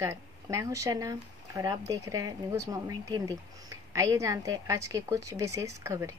नमस्कार, मैं हूं शना और आप देख रहे हैं न्यूज़ मोमेंट हिंदी। आइए जानते हैं आज की कुछ विशेष खबरें।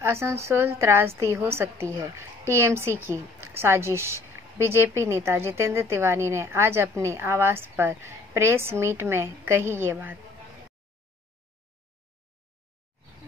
आसनसोल त्रासदी हो सकती है, टीएमसी की साजिश। बीजेपी नेता जितेंद्र तिवारी ने आज अपने आवास पर प्रेस मीट में कही ये बात।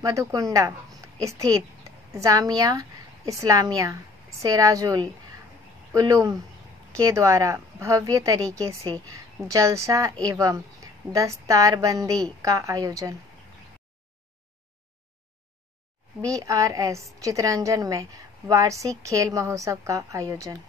मधुकुंडा स्थित जामिया इस्लामिया सिराजुल उलूम के द्वारा भव्य तरीके से जलसा एवं दस्तारबंदी का आयोजन। बीआरएस चितरंजन में वार्षिक खेल महोत्सव का आयोजन।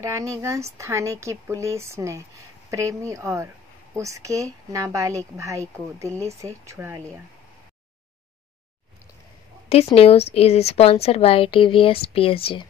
रानीगंज थाने की पुलिस ने प्रेमी और उसके नाबालिग भाई को दिल्ली से छुड़ा लिया। This news is sponsored by TVS PSG।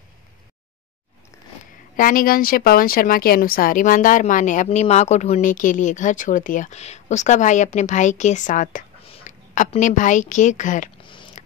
Raniganj से पवन शर्मा के अनुसार ईमानदार मां ने अपनी मां को ढूंढने के लिए घर छोड़ दिया। उसका भाई अपने भाई के साथ अपने भाई के घर।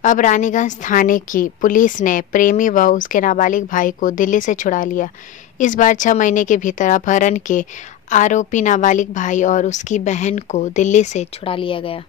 अब रानीगंज थाने की पुलिस ने प्रेमी व उसके नाबालिग भाई को दिल्ली से छुड़ा लिया। इस बार 6 महीने के भीतर अपहरण के आरोपी नाबालिग भाई और उसकी बहन को दिल्ली से छुड़ा लिया गया।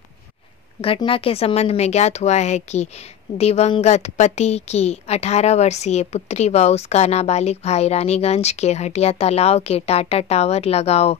घटना के संबंध में ज्ञात हुआ है कि दिवंगत पति की 18 वर्षीय पुत्री व उसका नाबालिग भाई रानीगंज के हटिया तालाब के टाटा टावर लगाओ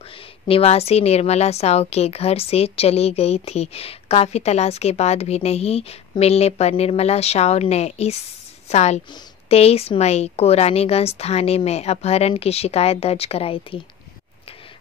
निवासी निर्मला साव के घर से चली गई थी। काफ़ी तलाश के बाद भी नहीं मिलने पर निर्मला साव ने इस साल 23 मई को रानीगंज थाने में अपहरण की शिकायत दर्ज कराई थी।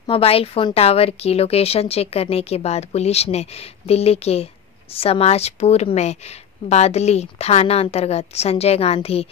मोबाइल फ़ोन टावर की लोकेशन चेक करने के बाद पुलिस ने दिल्ली के समाजपुर में बादली थाना अंतर्गत संजय गांधी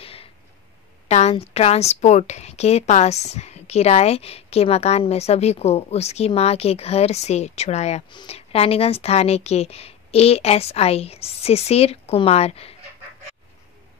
ट्रांसपोर्ट के पास किराए के मकान में सभी को उसकी मां के घर से छुड़ाया। रानीगंज थाने के एएसआई शिशिर कुमार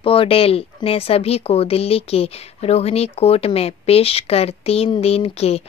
पौडेल ने सभी को दिल्ली के रोहिणी कोर्ट में पेश कर 3 दिन के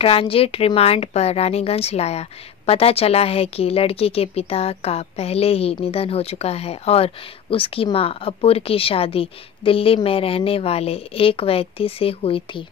ट्रांजिट रिमांड पर रानीगंज लाया। पता चला है कि लड़की के पिता का पहले ही निधन हो चुका है और उसकी मां अपूर्व की शादी दिल्ली में रहने वाले एक व्यक्ति से हुई थी।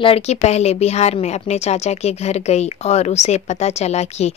लड़की पहले बिहार में अपने चाचा के घर गई और उसे पता चला कि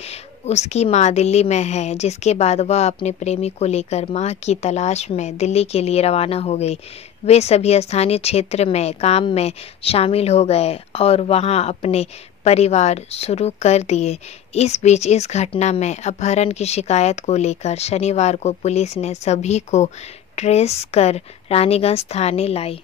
उसकी मां दिल्ली में है, जिसके बाद वह अपने प्रेमी को लेकर मां की तलाश में दिल्ली के लिए रवाना हो गई। वे सभी स्थानीय क्षेत्र में काम में शामिल हो गए और वहां अपने परिवार शुरू कर दिए। इस बीच इस घटना में अपहरण की शिकायत को लेकर शनिवार को पुलिस ने सभी को ट्रेस कर रानीगंज थाने लाई।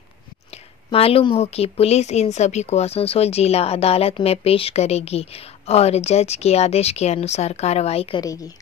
मालूम हो कि पुलिस इन सभी को आसनसोल जिला अदालत में पेश करेगी और जज के आदेश के अनुसार कार्रवाई करेगी।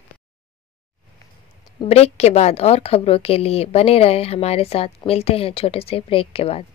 ब्रेक के बाद और खबरों के लिए बने रहे हमारे साथ। मिलते हैं छोटे से ब्रेक के बाद।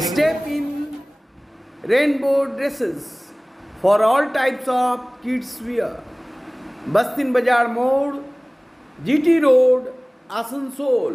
Step in rainbow dresses for all types of kids wear. बस्तिन बाजार मोड़, GT road, Asansol.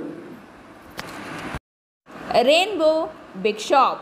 Rainbow Big Shop.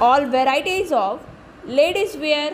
All varieties of ladies wear,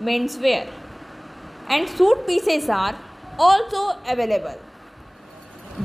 men's wear and suit pieces are also available.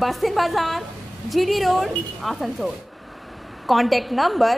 Bastin Bazaar, GD Road, Asansol. Contact number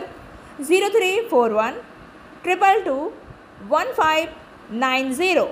0341 222 1590.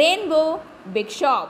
Rainbow Big Shop.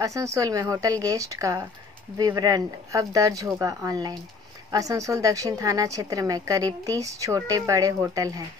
Asansol में hotel guest का विवरण अब दर्ज होगा online. Asansol दक्षिण थाना क्षेत्र में करीब 30 छोटे बड़े होटल हैं।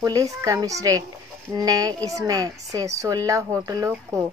पुलिस कमिश्नरेट ने इसमें से 16 होटलों को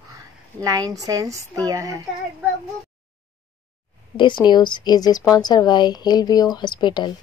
लाइसेंस दिया है। This news is sponsored by Hillview Hospital।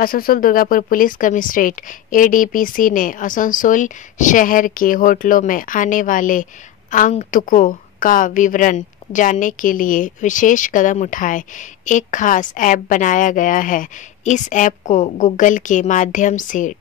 Asansol Durgapur police commissionerate ADPC ने आसनसोल शहर के होटलों में आने वाले आगंतुकों का विवरण जानने के लिए विशेष कदम उठाए एक खास ऐप बनाया गया है। इस ऐप को गूगल के माध्यम से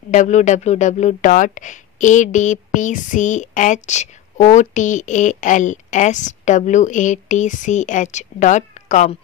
www.adpchhotalswatch.com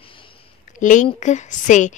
लिंक से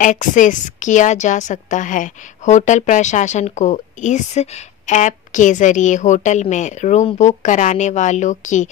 एक्सेस किया जा सकता है। होटल प्रशासन को इस ऐप के ज़रिए होटल में रूम बुक कराने वालों की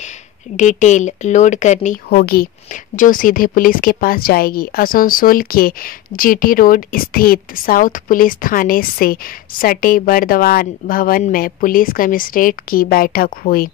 डिटेल लोड करनी होगी, जो सीधे पुलिस के पास जाएगी। आसनसोल के जीटी रोड स्थित साउथ पुलिस थाने से सटे बर्दवान भवन में पुलिस कमिश्नरेट की बैठक हुई।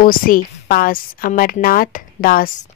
ओसी पास अमरनाथ दास,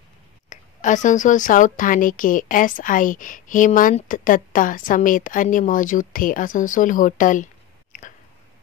आसनसोल साउथ थाने के एसआई हेमंत दत्ता समेत अन्य मौजूद थे। आसनसोल होटल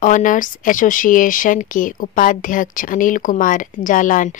ऑनर्स एसोसिएशन के उपाध्यक्ष अनिल कुमार जालान,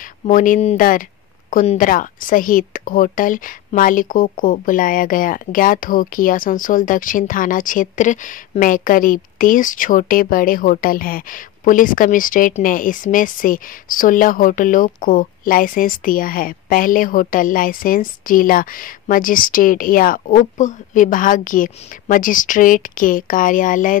मोनिंदर कुंद्रा सहित होटल मालिकों को बुलाया गया। ज्ञात हो कि आसनसोल दक्षिण थाना क्षेत्र में करीब 30 छोटे बड़े होटल हैं। पुलिस कमिश्नरेट ने इसमें से 16 होटलों को लाइसेंस दिया है। पहले होटल लाइसेंस जिला मजिस्ट्रेट या उप विभागीय मजिस्ट्रेट के कार्यालय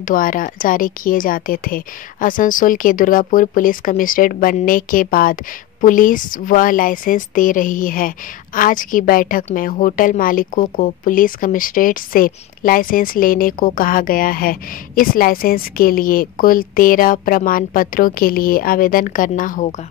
द्वारा जारी किए जाते थे। आसनसोल के दुर्गापुर पुलिस कमिश्नरेट बनने के बाद पुलिस वह लाइसेंस दे रही है। आज की बैठक में होटल मालिकों को पुलिस कमिश्नरेट से लाइसेंस लेने को कहा गया है। इस लाइसेंस के लिए कुल 13 प्रमाण पत्रों के लिए आवेदन करना होगा।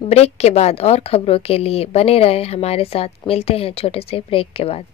ब्रेक के बाद और खबरों के लिए बने रहे हमारे साथ। मिलते हैं छोटे से ब्रेक के बाद।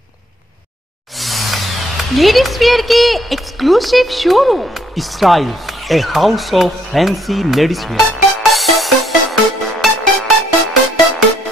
लेडीज वेयर के exclusive showroom Israel, a house of fancy ladies wear.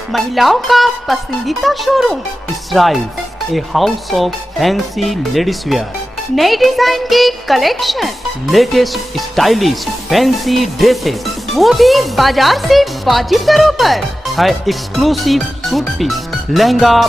महिलाओं का पसंदीदा showroom Israel, a house of fancy ladies wear. नए डिजाइन के collection, Latest stylish fancy dresses वो भी बाजार से वाजिब दरों पर। है exclusive suit piece, lehenga,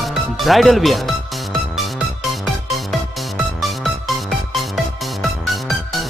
bridal wear.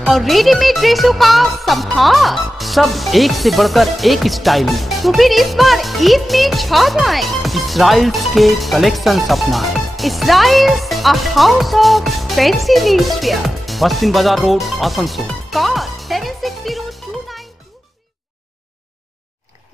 और रेडीमेड ड्रेसों का संभार, सब एक से बढ़कर एक स्टाइल में। तो फिर इस बार ईद में छा जाएं। इसराइल के कलेक्शन अपनाएं। Israel's a house of fancy ladies wear. पश्चिम बाजार रोड, आसनसोल। Call 7602923।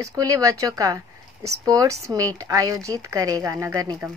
स्कूली बच्चों का स्पोर्ट्स मीट आयोजित करेगा नगर निगम।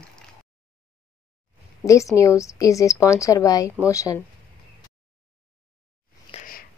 This news is sponsored by Motion.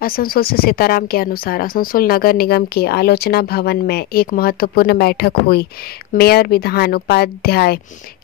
Asansol से सीताराम के अनुसार आसनसोल नगर निगम के आलोचना भवन में एक महत्वपूर्ण बैठक हुई। मेयर विधान उपाध्याय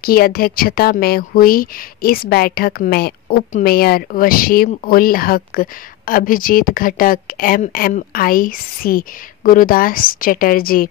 की अध्यक्षता में हुई इस बैठक में उप मेयर वसीम उल हक, अभिजीत घटक, MMIC गुरुदास चटर्जी,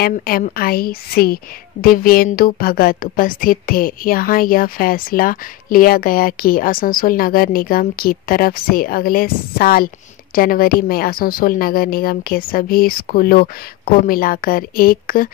MMIC दिव्येंदु भगत उपस्थित थे। यहाँ यह फैसला लिया गया कि आसनसोल नगर निगम की तरफ से अगले साल जनवरी में आसनसोल नगर निगम के सभी स्कूलों को मिलाकर एक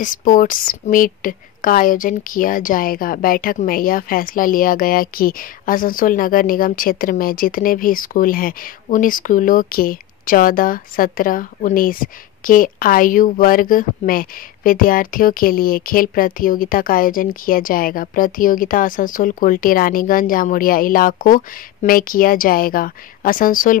स्पोर्ट्स मीट का आयोजन किया जाएगा। बैठक में यह फैसला लिया गया कि आसनसोल नगर निगम क्षेत्र में जितने भी स्कूल हैं उन स्कूलों के 14, 17, 19 के आयु वर्ग में विद्यार्थियों के लिए खेल प्रतियोगिता का आयोजन किया जाएगा। प्रतियोगिता आसनसोल, कुल्टी, रानीगंज, जामुड़िया इलाकों में किया जाएगा। आसनसोल,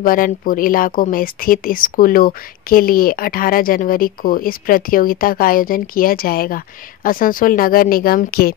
बरनपुर इलाकों में स्थित स्कूलों के लिए 18 जनवरी को इस प्रतियोगिता का आयोजन किया जाएगा। आसनसोल नगर निगम के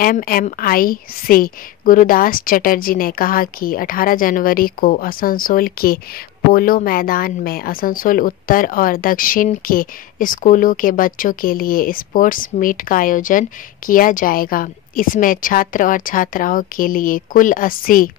MMIC गुरुदास चटर्जी ने कहा कि 18 जनवरी को आसनसोल के पोलो मैदान में आसनसोल उत्तर और दक्षिण के स्कूलों के बच्चों के लिए स्पोर्ट्स मीट का आयोजन किया जाएगा। इसमें छात्र और छात्राओं के लिए कुल 80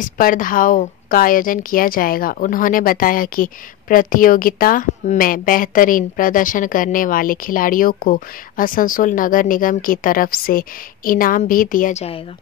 स्पर्धाओं का आयोजन किया जाएगा। उन्होंने बताया कि प्रतियोगिता में बेहतरीन प्रदर्शन करने वाले खिलाड़ियों को आसनसोल नगर निगम की तरफ से इनाम भी दिया जाएगा।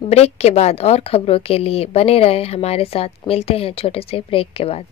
ब्रेक के बाद और खबरों के लिए बने रहे हमारे साथ। मिलते हैं छोटे से ब्रेक के बाद।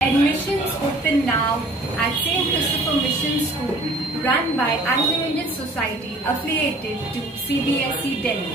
Admissions open now at St. Christopher Mission School, run by Anglo-Indian Society affiliated to CBSE Delhi.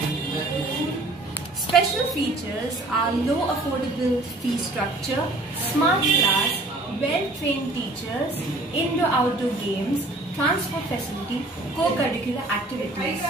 Special features are low affordable fee structure, smart class, well-trained teachers, indoor-outdoor games, transport facility, co-curricular activities,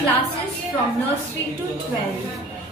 classes from nursery to 12,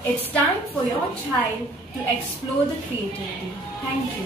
It's time for your child to explore the creativity. Thank you.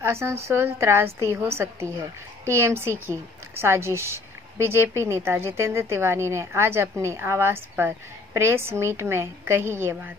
Asansol त्रासदी हो सकती है, TMC की साजिश। BJP नेता जितेंद्र तिवारी ने आज अपने आवास पर प्रेस मीट में कही ये बात।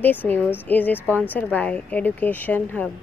This news is sponsored bye education hub.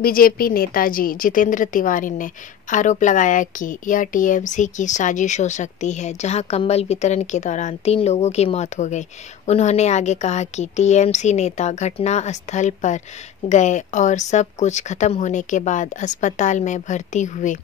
BJP Netaji Jitendra Tiwari ने आरोप लगाया कि यह टीएमसी की साजिश हो सकती है, जहां कंबल वितरण के दौरान 3 लोगों की मौत हो गई। उन्होंने आगे कहा कि टीएमसी नेता घटना स्थल पर गए और सब कुछ खत्म होने के बाद अस्पताल में भर्ती हुए।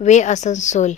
वे आसनसोल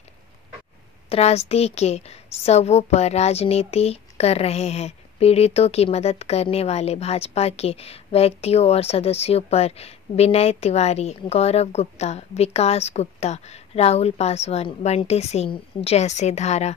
त्रासदी के शवों पर राजनीति कर रहे हैं। पीड़ितों की मदद करने वाले भाजपा के व्यक्तियों और सदस्यों पर विनय तिवारी, गौरव गुप्ता, विकास गुप्ता, राहुल पासवान, बंटी सिंह जैसे धारा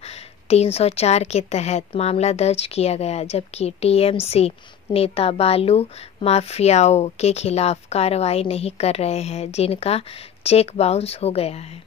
304 के तहत मामला दर्ज किया गया, जबकि टीएमसी नेता बालू माफियाओं के खिलाफ कार्रवाई नहीं कर रहे हैं, जिनका चेक बाउंस हो गया है।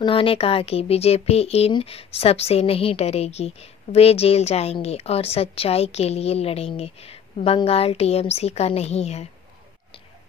उन्होंने कहा कि बीजेपी इन सबसे नहीं डरेगी, वे जेल जाएंगे और सच्चाई के लिए लड़ेंगे। बंगाल टीएमसी का नहीं है,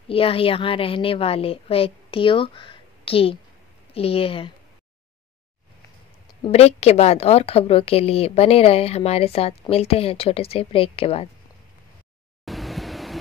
यह यहाँ रहने वाले व्यक्तियों के लिए है। ब्रेक के बाद और खबरों के लिए बने रहे हमारे साथ। मिलते हैं छोटे से ब्रेक के बाद।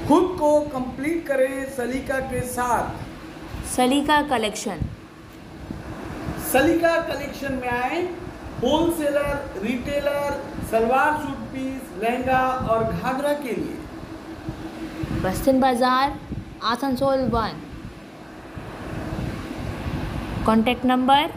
खुद को कंप्लीट करें सलीका के साथ। सलीका कलेक्शन। सलीका कलेक्शन में आए wholesaler, retailer, salwar suit piece, lehenga और घाघरा के लिए। बस्तिन बाजार, आसनसोल 1। Contact number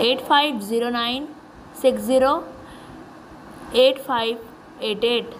8509608588।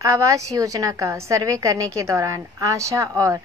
आवास योजना का सर्वे करने के दौरान आशा और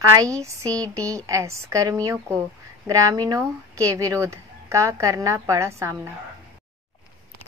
आईसीडीएस कर्मियों को ग्रामीणों के विरोध का करना पड़ा सामना।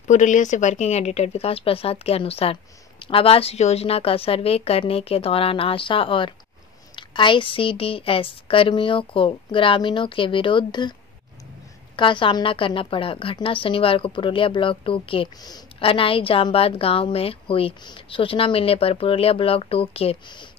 पुरुलिया से वर्किंग एडिटर विकास प्रसाद के अनुसार आवास योजना का सर्वे करने के दौरान आशा और आईसीडीएस कर्मियों को ग्रामीणों के विरोध का सामना करना पड़ा। घटना शनिवार को पुरुलिया ब्लॉक 2 के अनाई जामबाद गांव में हुई। सूचना मिलने पर पुरुलिया ब्लॉक 2 के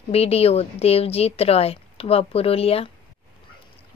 बीडीओ देवजीत रॉय व पुरुलिया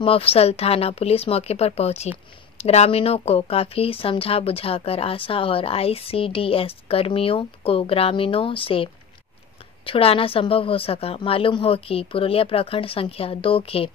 मफसल थाना पुलिस मौके पर पहुंची। ग्रामीणों को काफी समझा बुझाकर आशा और आईसीडीएस कर्मियों को ग्रामीणों से छुड़ाना संभव हो सका। मालूम हो कि पुरुलिया प्रखंड संख्या 2 के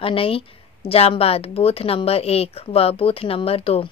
अनई जामबाद बूथ नंबर 1 व बूथ नंबर 2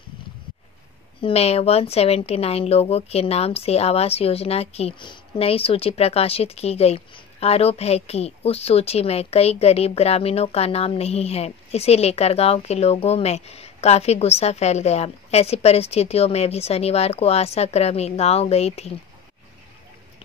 में 179 लोगों के नाम से आवास योजना की नई सूची प्रकाशित की गई। आरोप है कि उस सूची में कई गरीब ग्रामीणों का नाम नहीं है। इसे लेकर गांव के लोगों में काफी गुस्सा फैल गया। ऐसी परिस्थितियों में भी शनिवार को आशा कर्मी गांव गई थी।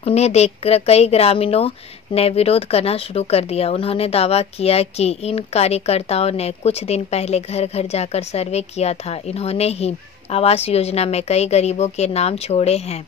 उन्हें देखकर कई ग्रामीणों ने विरोध करना शुरू कर दिया। उन्होंने दावा किया कि इन कार्यकर्ताओं ने कुछ दिन पहले घर घर जाकर सर्वे किया था। इन्होंने ही आवास योजना में कई गरीबों के नाम छोड़े हैं।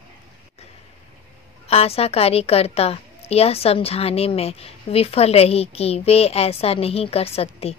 आशा कार्यकर्ता यह समझाने में विफल रही कि वे ऐसा नहीं कर सकती।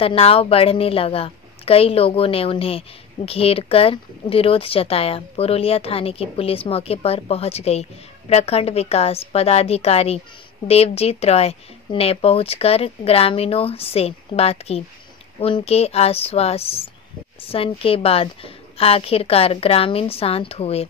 तनाव बढ़ने लगा। कई लोगों ने उन्हें घेरकर विरोध जताया। पुरुलिया थाने की पुलिस मौके पर पहुंच गई। प्रखंड विकास पदाधिकारी देवजीत रॉय ने पहुंचकर ग्रामीणों से बात की। उनके आश्वासन के बाद आखिरकार ग्रामीण शांत हुए।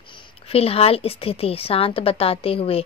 फिलहाल स्थिति शांत बताते हुए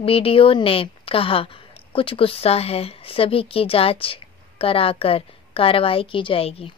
बीडीओ ने कहा, कुछ गुस्सा है, सभी की जांच कराकर कार्रवाई की जाएगी।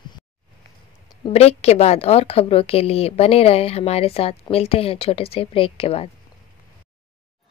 ब्रेक के बाद और खबरों के लिए बने रहे हमारे साथ। मिलते हैं छोटे से ब्रेक के बाद।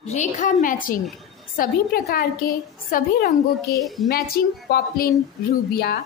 रेखा मैचिंग, सभी प्रकार के सभी रंगों के मैचिंग पॉपलिन, रूबिया,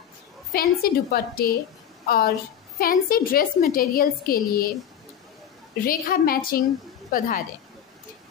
फैंसी दुपट्टे और फैंसी ड्रेस मटेरियल्स के लिए रेखा मैचिंग पधारें।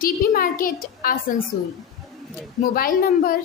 TP market Asansol. Mobile number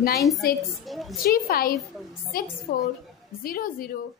9635640012।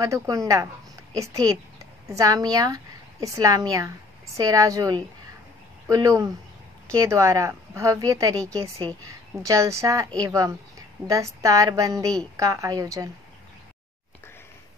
Madhukunda स्थित जामिया इस्लामिया सिराजुल उलूम के द्वारा भव्य तरीके से जलसा एवं दस्तारबंदी का आयोजन।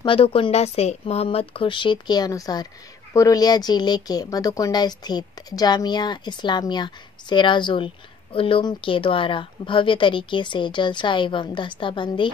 मधुकुंडा से मोहम्मद खुर्शीद के अनुसार पुरुलिया जिले के मधुकुंडा स्थित जामिया इस्लामिया सिराजुल उलूम के द्वारा भव्य तरीके से जलसा एवं दस्तारबंदी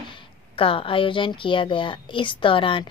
का आयोजन किया गया। इस दौरान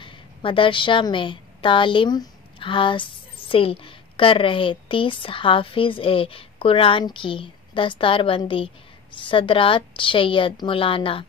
मदरसा में तालीम हासिल कर रहे 30 हाफिज ए कुरान की दस्तारबंदी सदरात सैयद मौलाना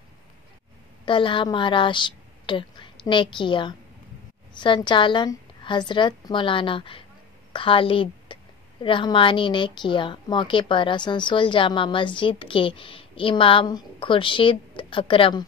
तलहा महाराष्ट्र ने किया। संचालन हजरत मौलाना खालिद रहमानी ने किया। मौके पर आसनसोल जामा मस्जिद के इमाम खुर्शीद अकरम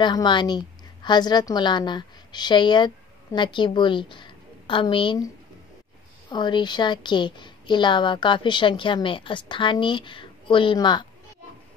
रहमानी, हजरत मौलाना सैयद नकीबुल अमीन और ईशा के अलावा काफ़ी संख्या में स्थानीय उलमा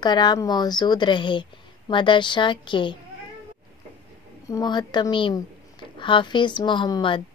कराम मौजूद रहे। मदरसा के मुहतमीम हाफिज मोहम्मद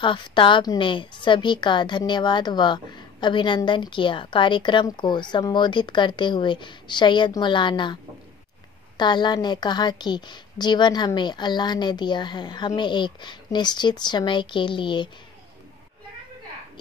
आफ्ताब ने सभी का धन्यवाद व अभिनंदन किया। कार्यक्रम को संबोधित करते हुए सैयद मौलाना ताला ने कहा कि जीवन हमें अल्लाह ने दिया है। हमें एक निश्चित समय के लिए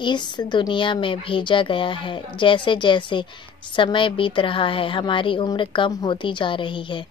इस दुनिया में भेजा गया है। जैसे जैसे समय बीत रहा है हमारी उम्र कम होती जा रही है।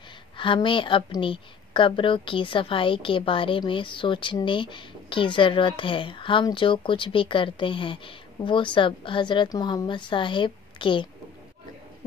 हमें अपनी कब्रों की सफाई के बारे में सोचने की ज़रूरत है। हम जो कुछ भी करते हैं वो सब हज़रत मोहम्मद साहिब के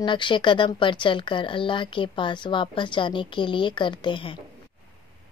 नक्शे कदम पर चलकर अल्लाह के पास वापस जाने के लिए करते हैं।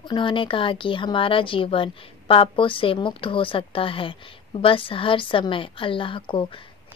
उन्होंने कहा कि हमारा जीवन पापों से मुक्त हो सकता है, बस हर समय अल्लाह को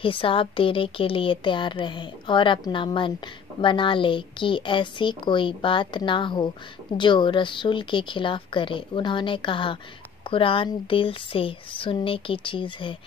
हिसाब देने के लिए तैयार रहे और अपना मन बना ले कि ऐसी कोई बात ना हो जो रसूल के खिलाफ करे। उन्होंने कहा, कुरान दिल से सुनने की चीज़ है,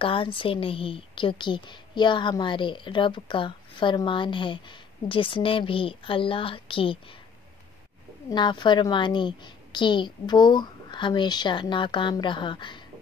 कान से नहीं, क्योंकि यह हमारे रब का फरमान है। जिसने भी अल्लाह की नाफरमानी की वो हमेशा नाकाम रहा।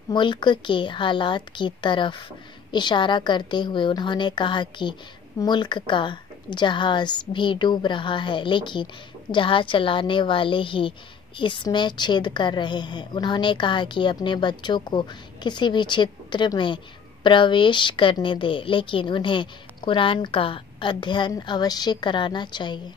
मुल्क के हालात की तरफ इशारा करते हुए उन्होंने कहा कि मुल्क का जहाज़ भी डूब रहा है, लेकिन जहाज़ चलाने वाले ही इसमें छेद कर रहे हैं। उन्होंने कहा कि अपने बच्चों को किसी भी क्षेत्र में प्रवेश करने दे, लेकिन उन्हें कुरान का अध्ययन अवश्य कराना चाहिए।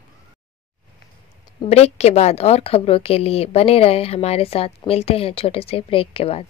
ब्रेक के बाद और खबरों के लिए बने रहे हमारे साथ। मिलते हैं छोटे से ब्रेक के बाद।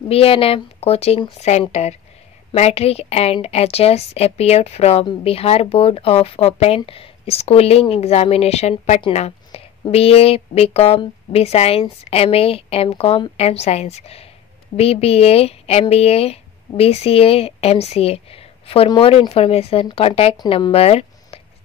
B&M Coaching Center, Matric and HS appeared from Bihar Board of Open Schooling Examination, Patna. BA, BCom, B-Science, MA, MCom, M-Science, BBA, MBA, BCA, MCA. For more information, contact number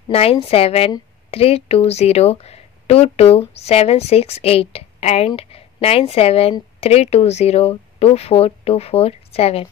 9732022768 and 9732024247.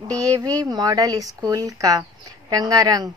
DAV model school का रंगारंग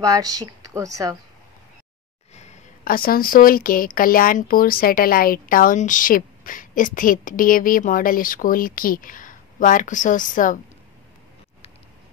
वार्षिक उत्सव। आसनसोल के Kalyanpur satellite township स्थित DAV model school की वार्षिकोत्सव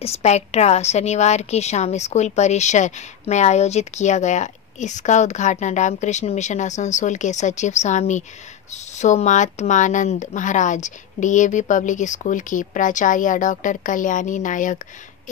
spectra शनिवार की शाम स्कूल परिसर में आयोजित किया गया। इसका उद्घाटन रामकृष्ण मिशन आसनसोल के सचिव स्वामी सोमात्मानंद महाराज, डीएवी पब्लिक स्कूल की प्राचार्य डॉक्टर कल्याणी नायक,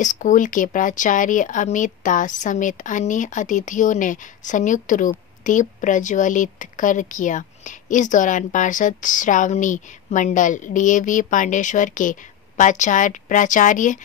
स्कूल के प्राचार्य अमित दास समेत अन्य अतिथियों ने संयुक्त रूप दीप प्रज्वलित कर किया। इस दौरान पार्षद श्रावणी मंडल, डीएवी पांडेश्वर के प्राचार्य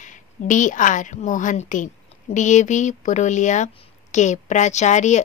DR मोहंती, डीएवी पुरुलिया के प्राचार्य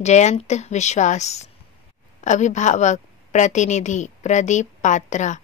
जयंत विश्वास, अभिभावक प्रतिनिधि प्रदीप पात्रा,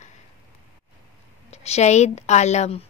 शहीद आलम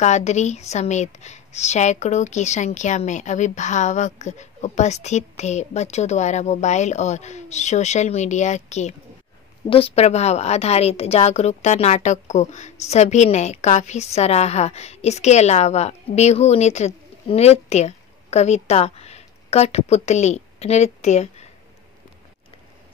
कादरी समेत सैकड़ों की संख्या में अभिभावक उपस्थित थे। बच्चों द्वारा मोबाइल और सोशल मीडिया के दुष्प्रभाव आधारित जागरूकता नाटक को सभी ने काफी सराहा। इसके अलावा बिहू नृत्य, कविता, कठपुतली नृत्य,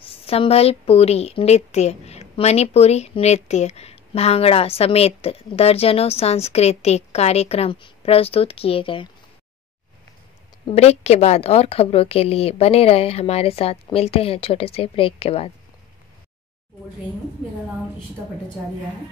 संबलपुरी नृत्य, मणिपुरी नृत्य, भांगड़ा समेत दर्जनों सांस्कृतिक कार्यक्रम प्रस्तुत किए गए। ब्रेक के बाद और खबरों के लिए बने रहे हमारे साथ। मिलते हैं छोटे से ब्रेक के बाद। बोल रही हूँ, मेरा नाम इशिता भट्टाचार्य है।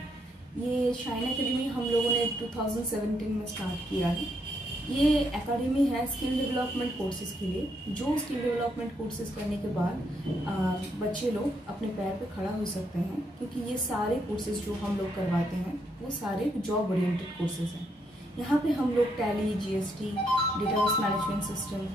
ये शाइन एकेडमी हम लोगों ने 2017 में स्टार्ट किया है। ये एकेडमी है स्किल डेवलपमेंट कोर्सेज़ के लिए। जो स्किल डेवलपमेंट कोर्सेज़ करने के बाद बच्चे लोग अपने पैर पे खड़ा हो सकते हैं, क्योंकि ये सारे कोर्सेज़ जो हम लोग करवाते हैं वो सारे जॉब ओरिएंटेड कोर्सेज़ हैं। यहाँ पे हम लोग Tally, GST, database management system,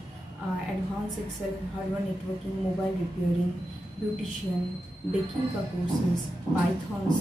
advance Excel, hardware networking, mobile repairing, beautician, baking का courses, Python, C++,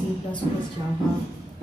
Java,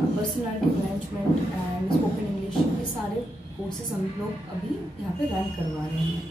personality management and spoken English, ये सारे कोर्सेज हम लोग अभी यहाँ पे रन करवा रहे हैं।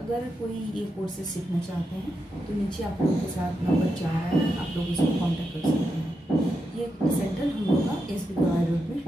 अगर कोई ये कोर्सेज सीखना चाहते हैं तो नीचे आप लोगों के साथ नंबर जा रहा है, आप लोग इसको कॉन्टेक्ट कर सकते हैं। ये सेंटर हम लोग का SB कवाई रोड में है।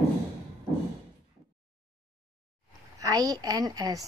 INS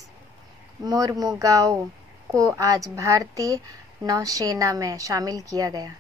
मोरमुगाओ को आज भारतीय नौसेना में शामिल किया गया।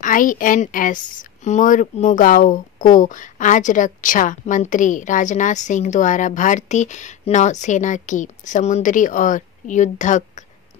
INS मोरमुगाओ को आज रक्षा मंत्री राजनाथ सिंह द्वारा भारतीय नौसेना की समुद्री और युद्धक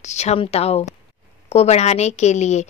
क्षमताओं को बढ़ाने के लिए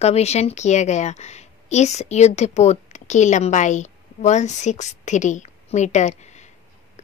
कमीशन किया गया। इस युद्धपोत की लंबाई 163 मीटर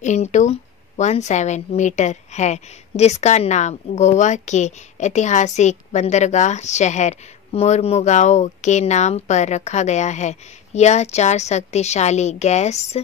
इंटू 17 मीटर है, जिसका नाम गोवा के ऐतिहासिक बंदरगाह शहर मोरमुगाओ के नाम पर रखा गया है। यह 4 शक्तिशाली गैस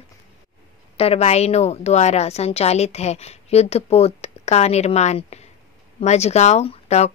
टरबाइनों द्वारा संचालित है। युद्धपोत का निर्माण Mazagon dock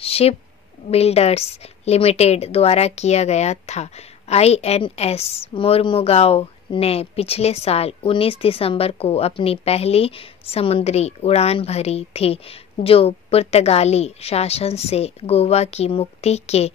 ship builders limited द्वारा किया गया था। INS मोरमुगाओ ने पिछले साल 19 दिसंबर को अपनी पहली समुद्री उड़ान भरी थी, जो पुर्तगाली शासन से गोवा की मुक्ति के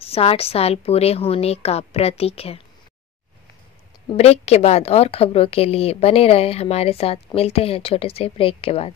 60 साल पूरे होने का प्रतीक है। ब्रेक के बाद और खबरों के लिए बने रहे हमारे साथ। मिलते हैं छोटे से ब्रेक के बाद।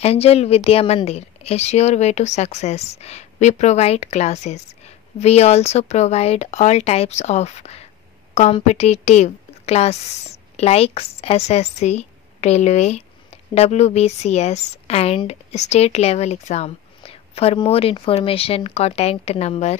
Angel Vidya Mandir is your way to success. We provide classes. We also provide all types of competitive class like SSC, Railway, WBCS and state level exam. For more information, contact number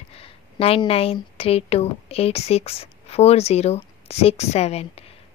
9932864067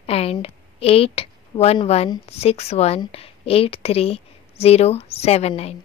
and 8116183079।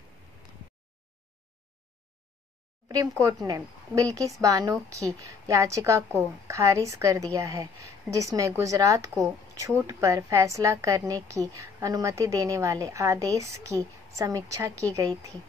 Supreme court ने बिल्किस बानो की याचिका को खारिज कर दिया है, जिसमें गुजरात को छूट पर फैसला करने की अनुमति देने वाले आदेश की समीक्षा की गई थी।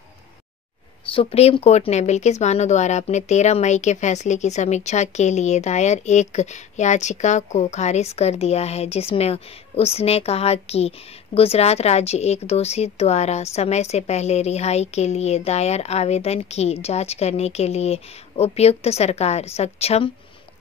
सुप्रीम कोर्ट ने बिल्किस बानो द्वारा अपने 13 मई के फैसले की समीक्षा के लिए दायर एक याचिका को खारिज कर दिया है, जिसमें उसने कहा कि गुजरात राज्य एक दोषी द्वारा समय से पहले रिहाई के लिए दायर आवेदन की जांच करने के लिए उपयुक्त सरकार सक्षम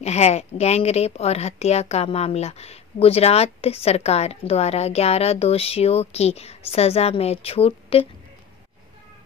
है। गैंगरेप और हत्या का मामला गुजरात सरकार द्वारा 11 दोषियों की सजा में छूट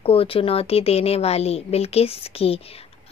को चुनौती देने वाली बिल्किस की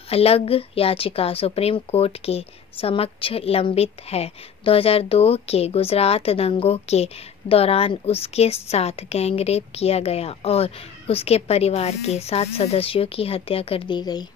अलग याचिका सुप्रीम कोर्ट के समक्ष लंबित है। 2002 के गुजरात दंगों के दौरान उसके साथ गैंगरेप किया गया और उसके परिवार के 7 सदस्यों की हत्या कर दी गई।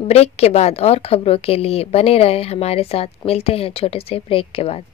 ब्रेक के बाद और खबरों के लिए बने रहे हमारे साथ। मिलते हैं छोटे से ब्रेक के बाद।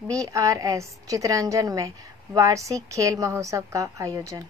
BRS चितरंजन में वार्षिक खेल महोत्सव का आयोजन।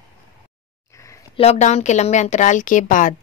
लॉकडाउन के लंबे अंतराल के बाद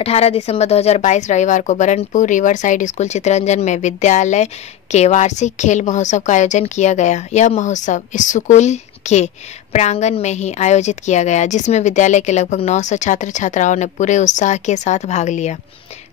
18 दिसंबर 2022 रविवार को Burnpur river side school Chittaranjan में विद्यालय के वार्षिक खेल महोत्सव का आयोजन किया गया। यह महोत्सव स्कूल के प्रांगण में ही आयोजित किया गया, जिसमें विद्यालय के लगभग 900 छात्र छात्राओं ने पूरे उत्साह के साथ भाग लिया।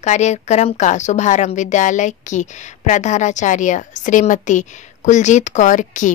कार्यक्रम का शुभारंभ विद्यालय की प्रधानाचार्य श्रीमती कुलजीत कौर की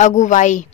अगुवाई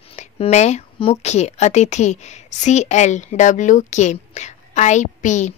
में मुख्य अतिथि CLW के IPM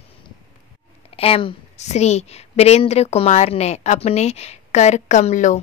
श्री वीरेंद्र कुमार ने अपने कर कमलों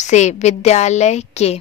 से विद्यालय के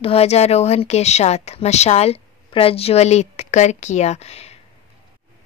ध्वजारोहण के साथ मशाल प्रज्वलित कर किया।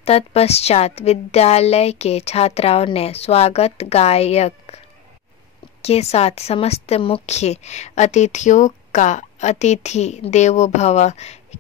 तत्पश्चात विद्यालय के छात्राओं ने स्वागत गायक के साथ समस्त मुख्य अतिथियों का अतिथि देवो भव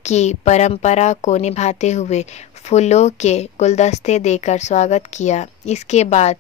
की परंपरा को निभाते हुए फूलों के गुलदस्ते देकर स्वागत किया। इसके बाद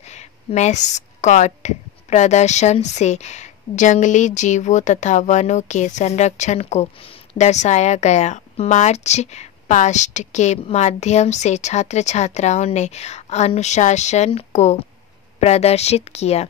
मैस्कॉट प्रदर्शन से जंगली जीवों तथा वनों के संरक्षण को दर्शाया गया। मार्च पास्ट के माध्यम से छात्र छात्राओं ने अनुशासन को प्रदर्शित किया।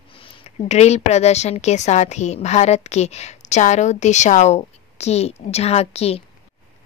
ड्रिल प्रदर्शन के साथ ही भारत के चारों दिशाओं की झांकी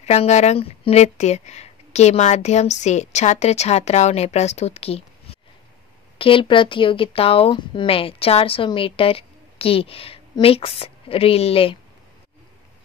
रंगारंग नृत्य के माध्यम से छात्र छात्राओं ने प्रस्तुत की। खेल प्रतियोगिताओं में 400 मीटर की mix relay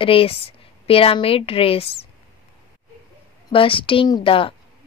race, pyramid race, busting the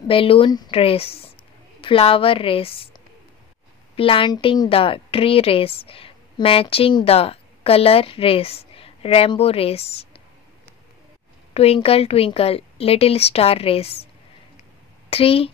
balloon race, flower race, planting the tree race, matching the colour race, rainbow race, twinkle twinkle little star race, 3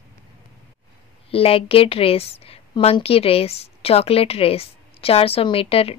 legged race, monkey race, chocolate race, 400 metre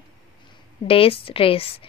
dash race,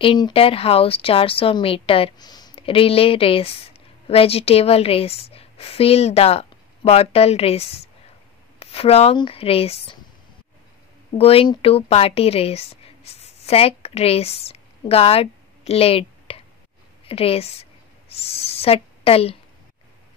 inter house 400 metre relay race, vegetable race, fill the bottle race, frog race, going to party race, sack race, गार्डलेट race, shuttle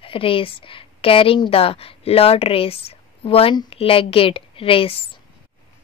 race, carrying the load race, 1 legged race,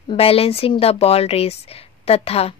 balancing the ball race तथा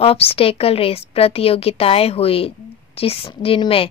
obstacle race प्रतियोगिताएं हुई, जिनमें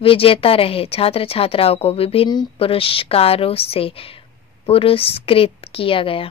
विजेता रहे छात्र छात्राओं को विभिन्न पुरस्कारों से पुरस्कृत किया गया।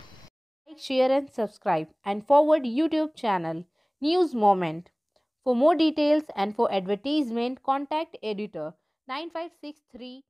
Like, share and subscribe and forward YouTube channel News Moment. For more details and for advertisement, contact editor 956383.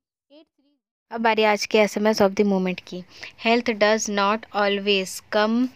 अब बारी आज के SMS ऑफ द मोमेंट की। Health does not always come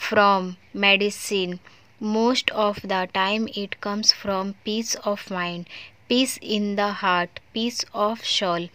from medicine, most of the time it comes from peace of mind, peace in the heart, peace of soul,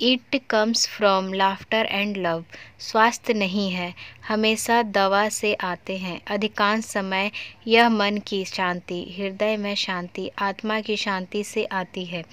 it comes from laughter and love. स्वास्थ्य नहीं है, हमेशा दवा से आते हैं। अधिकांश समय यह मन की शांति, हृदय में शांति, आत्मा की शांति से आती है।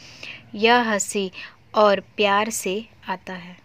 यह हंसी और प्यार से आता है।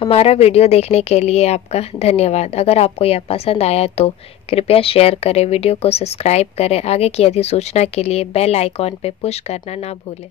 हमारा वीडियो देखने के लिए आपका धन्यवाद। अगर आपको यह पसंद आया तो कृपया शेयर करें, वीडियो को सब्सक्राइब करें। आगे की अधिसूचना के लिए बेल आइकॉन पर पुश करना ना भूलें।